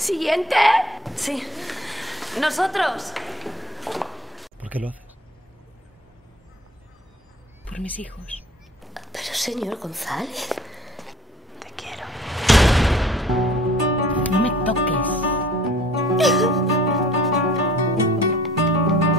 ¿Siguiente? Sí. Nosotros. ¿Por qué lo haces? Por mis hijos. Pero señor González. Te quiero. No me toques.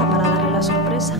Para darle la sorpresa.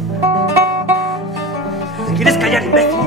¿Te quieres callar, imbécil?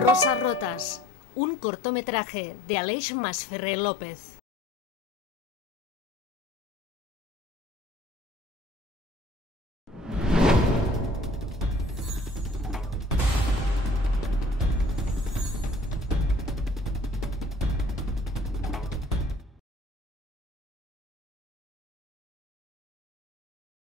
Rosas rotas, un cortometraje de Aleix Masferrer López.